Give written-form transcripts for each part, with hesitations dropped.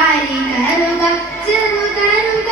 അരി കറുക ചെറുകറുക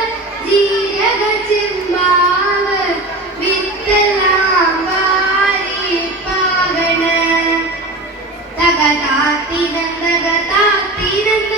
ജീരക ചെമ്പാവ് വിത്തെല്ലാം വാരി പാകണ തകതാത്തിനന്ദക താത്തിനന്ദ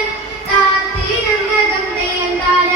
താത്തിനന്ദകം തെയ്യന്താര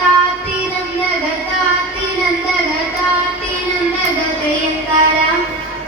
താത്തിനന്ദക താത്തിനന്ദക താത്തിനന്ദക തെയ്യന്താര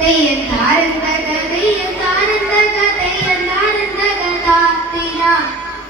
തെയ്യന്താരന്ദക തെയ്യന്താരന്ദക തെയ്യന്താരന്ദക താത്തിന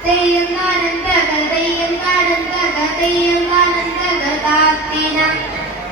തെയ്യന്താരന്ദക തെയ്യന്താരന്ദക തെയ്യന്താരന്ദക താത്തിന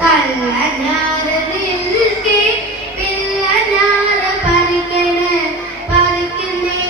കള്ളനാര നിൽക്കേ പിള്ളനാര പറിക്കണ പറിക്കുന്നേ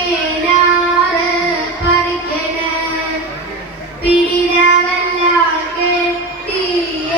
നാറ് പറിക്കണ പിടിരവെല്ലാം കെട്ടി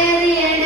എറിയണ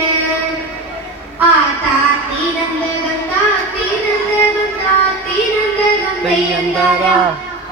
ആ താത്തിനന്ദകം താത്തിനന്ദകം താത്തിനന്ദകം തെയ്യന്താര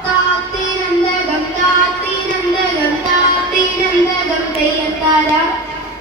താത്തിനന്ദകം താത്തിനന്ദകം താത്തിനന്ദകം തെയ്യന്താര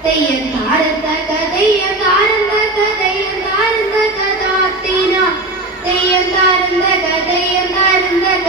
തെയ്യന്താരന്ദക തെയ്യന്താരന്ദക തെയ്യന്താരന്ദക താത്തിന തെയ്യന്താരന്ദക തെയ്യന്താരന്ദക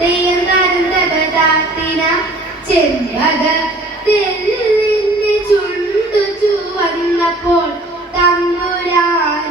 തെയ്യന്താരന്ദക താത്തിന ചെമ്പകത്തെല്ലിന്റെ ചുണ്ടു ചുവന്നപ്പോൾ തമ്പുരാനുണ്ട്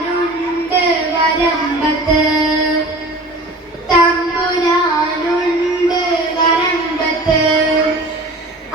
വരമ്പത്ത് തമ്പുരാനുണ്ട് വരമ്പത്ത്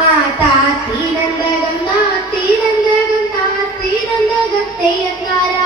ആ താത്തിനന്ദകം താത്തിനന്ദകം താത്തിനന്ദകം തെയ്യന്താര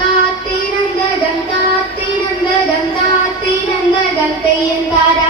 താത്തിനന്ദകം താത്തിനന്ദകം താത്തിനന്ദകം തെയ്യന്താര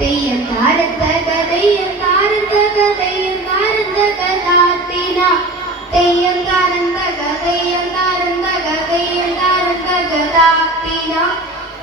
തെയ്യന്താരന്ദക തെയ്യന്താരന്ദക തെയ്യന്താരന്ദക താത്തിന തെയ്യന്താരന്ദക തെയ്യന്താരന്ദക തെയ്യന്താരന്ദക താത്തിന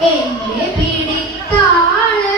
എന്നെ പിടിത്താള്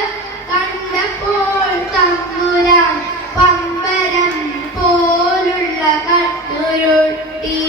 കണ്ടപ്പോൾ തമ്പുരാൻ പമ്പരം പോലുള്ള കണ്ണുരുട്ടി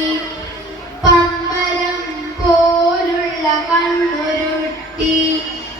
പമ്പരം പോലുള്ള കണ്ണുരുട്ടി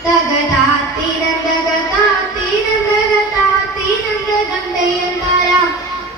തകതാത്തിനന്ദക താത്തിനന്ദക താത്തിനന്ദകം തെയ്യന്താര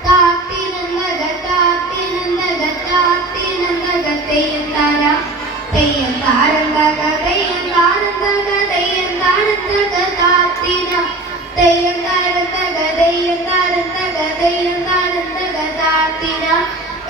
താത്തിനന്ദക താത്തിനന്ദക താത്തിനന്ദക തെയ്യന്താര തെയ്യന്താരന്ദക തെയ്യന്താരന്ദക തെയ്യന്താരന്ദക താത്തിന തെയ്യന്താരന്ദക തെയ്യന്താരന്ദക തെയ്യന്താരന്ദക താത്തിന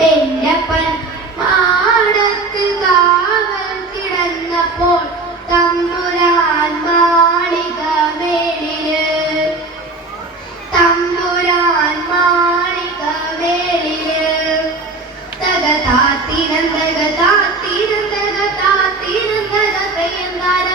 എന്നപ്പൻ മാടത്ത് കാവൽ കിടന്നപ്പോൾ തമ്പുരാൻ മാളിക മേളില് തമ്പുരാൻ മാളിക മേളില് തകതാത്തിനന്ദക താത്തിനന്ദക താത്തിനന്ദക തെയ്യന്താര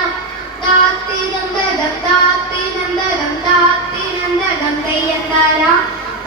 താത്തിനന്ദകം താത്തിനന്ദകം താത്തിനന്ദകം തെയ്യന്താര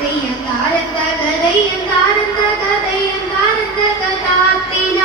തെയ്യന്താരന്ദക തെയ്യന്താരന്ദക തെയ്യന്താരന്ദക താത്തിന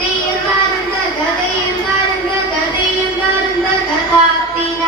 തെയ്യന്താരന്ദക തെയ്യന്താരന്ദക തെയ്യന്താരന്ദക താത്തിന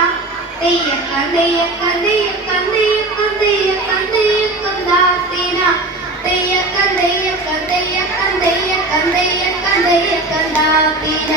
തെയ്യക്കൻ തെയ്യക്കൻ തെയ്യക്കൻ തെയ്യക്കൻ തെയ്യക്കൻ തെയ്യക്കൻ താത്തിന തെയ്യക്കൻ തെയ്യക്കൻ തെയ്യക്കൻ തെയ്യക്കൻ തെയ്യക്കൻ തെയ്യക്കൻ താത്തിന